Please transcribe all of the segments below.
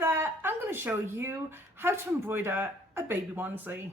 there, I'm going to show you how to embroider a baby onesie.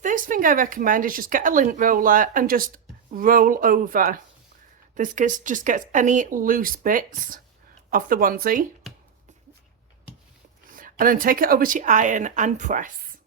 First thing I recommend is just get a lint roller and just roll over. This just gets any loose bits off the onesie. And then take it over to your iron and press.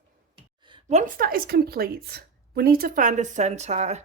Once that is complete, we need to find the centre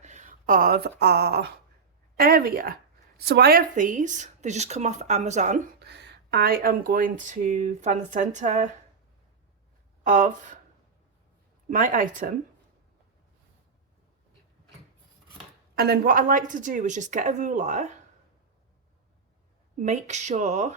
of our area. So I have these, they just come off Amazon. I am going to find the centre of my item. And then what I like to do is just get a ruler, make sure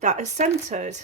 that is centred.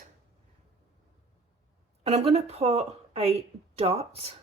And I'm going to put a dot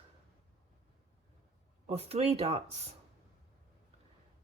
or 3 dots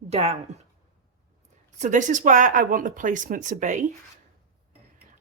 down. So this is where I want the placement to be.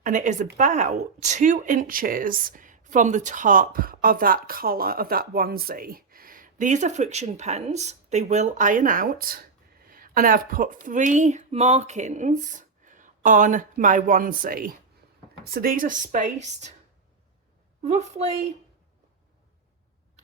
And it is about 2 inches from the top of that collar of that onesie. These are friction pens. They will iron out. And I've put 3 markings on my onesie. So these are spaced roughly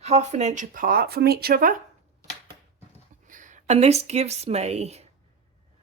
1/2 inch apart from each other. And this gives me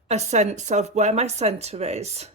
a sense of where my centre is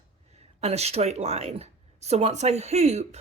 and a straight line. So once I hoop,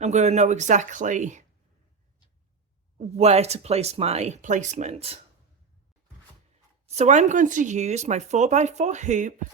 I'm going to know exactly where to place my placement. So I'm going to use my 4x4 hoop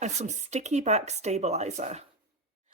and some sticky back stabilizer.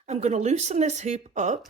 I'm going to loosen this hoop up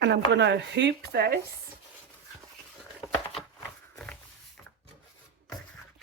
and I'm going to hoop this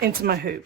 into my hoop.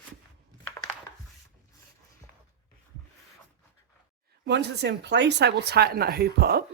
Once it's in place, I will tighten that hoop up.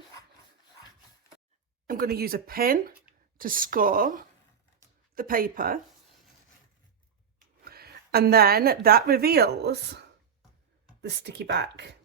I'm going to use a pin to score the paper. And then that reveals the sticky back.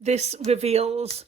This reveals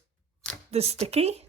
the sticky.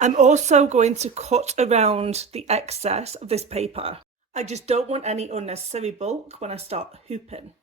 I'm also going to cut around the excess of this paper. I just don't want any unnecessary bulk when I start hooping.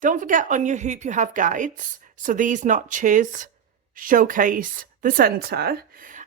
Don't forget on your hoop you have guides. So these notches showcase the centre.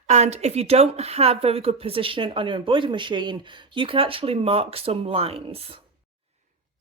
And if you don't have very good positioning on your embroidery machine, you can actually mark some lines.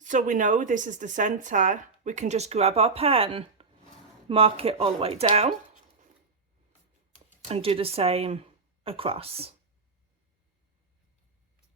So we know this is the centre. We can just grab our pen, mark it all the way down, and do the same across.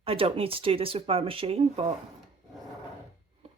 I don't need to do this with my machine, but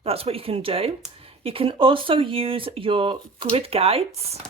that's what you can do. You can also use your grid guides.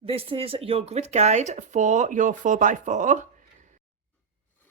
This is your grid guide for your 4x4.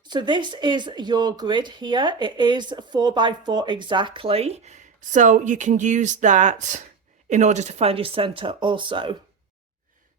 So this is your grid here. It is 4x4 exactly. So you can use that in order to find your centre also.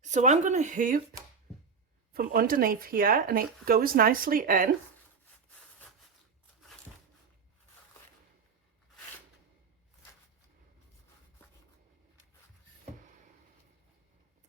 So I'm going to hoop from underneath here and it goes nicely in.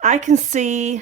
I can see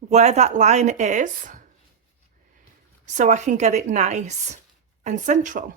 where that line is, so I can get it nice and central.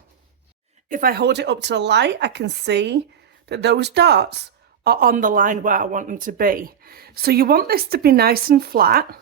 If I hold it up to the light, I can see that those dots are on the line where I want them to be. So you want this to be nice and flat.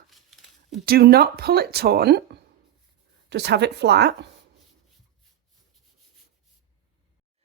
Do not pull it taut, just have it flat.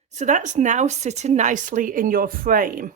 So that's now sitting nicely in your frame.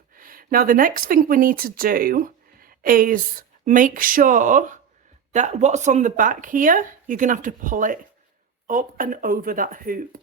Now the next thing we need to do is make sure that what's on the back here, you're going to have to pull it up and over that hoop.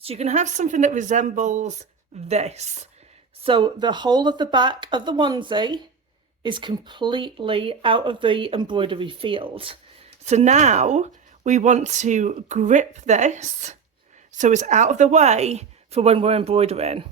So you're going to have something that resembles this. So the whole of the back of the onesie is completely out of the embroidery field. So now we want to grip this so it's out of the way for when we're embroidering.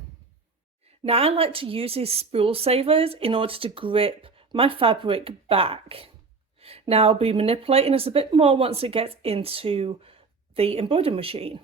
Now I like to use these spool savers in order to grip my fabric back. Now I'll be manipulating this a bit more once it gets into the embroidery machine.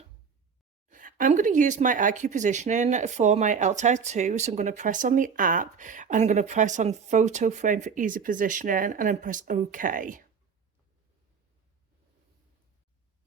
I'm going to use my IQ positioning for my Altair 2. So I'm going to press on the app and I'm going to press on photo frame for easy positioning and then press OK.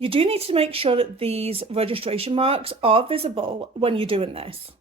You do need to make sure that these registration marks are visible when you're doing this.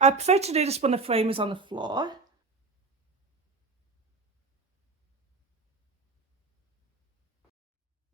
I prefer to do this when the frame is on the floor.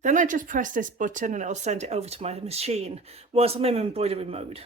Then I just press this button and it'll send it over to my machine whilst I'm in embroidery mode.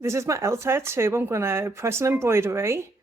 This is my Altair 2. I'm going to press an embroidery.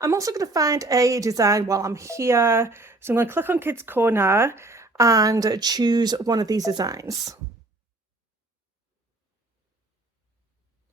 I'm also going to find a design while I'm here. So I'm going to click on Kids Corner and choose one of these designs.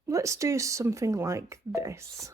Let's do something like this.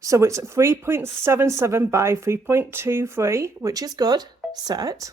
So it's 3.77 by 3.23, which is good. Set.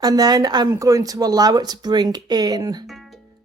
And then I'm going to allow it to bring in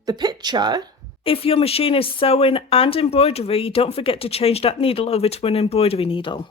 the picture. If your machine is sewing and embroidery, don't forget to change that needle over to an embroidery needle.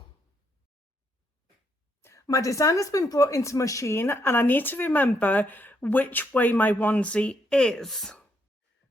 My design has been brought into machine and I need to remember which way my onesie is.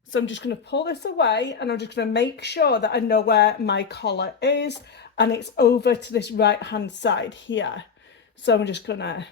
So I'm just going to pull this away and I'm just going to make sure that I know where my collar is and it's over to this right hand side here. So I'm just going to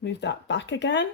move that back again.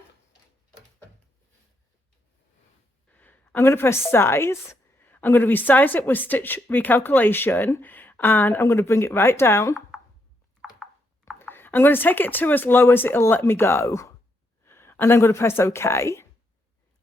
I'm going to press size. I'm going to resize it with stitch recalculation and I'm going to bring it right down. I'm going to take it to as low as it'll let me go. And I'm going to press OK.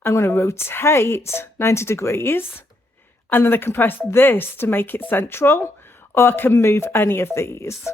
I'm going to rotate 90 degrees and then I can press this to make it central, or I can move any of these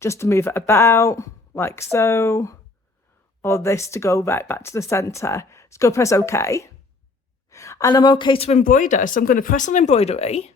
just to move it about like so, or this to go right back to the center. Let's go press OK. And I'm okay to embroider. So I'm going to press on embroidery.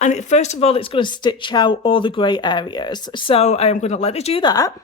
And first of all, it's going to stitch out all the grey areas. So I am going to let it do that.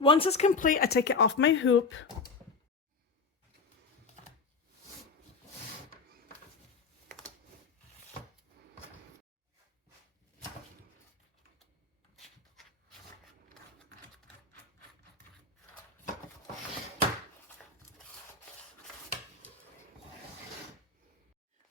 Once it's complete, I take it off my hoop.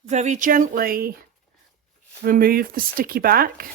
Very gently remove the sticky back.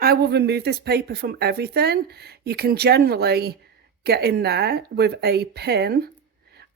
I will remove this paper from everything. You can generally get in there with a pin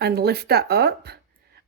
and lift that up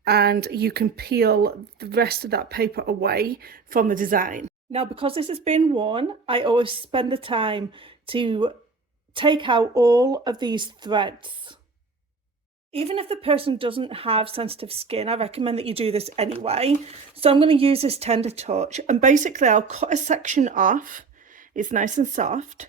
and you can peel the rest of that paper away from the design. Now, because this has been worn, I always spend the time to take out all of these threads. Even if the person doesn't have sensitive skin, I recommend that you do this anyway. So I'm going to use this tender touch and basically I'll cut a section off. It's nice and soft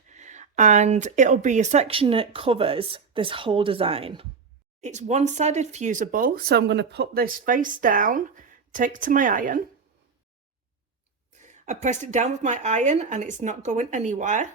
and it'll be a section that covers this whole design. It's one-sided fusible, so I'm going to put this face down, take it to my iron. I pressed it down with my iron and it's not going anywhere.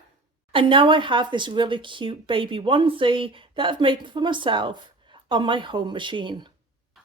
And now I have this really cute baby onesie that I've made for myself on my home machine.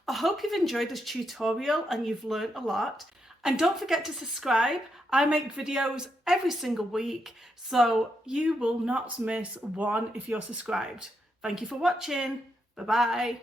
I hope you've enjoyed this tutorial and you've learned a lot. And don't forget to subscribe. I make videos every single week, so you will not miss one if you're subscribed. Thank you for watching. Bye-bye.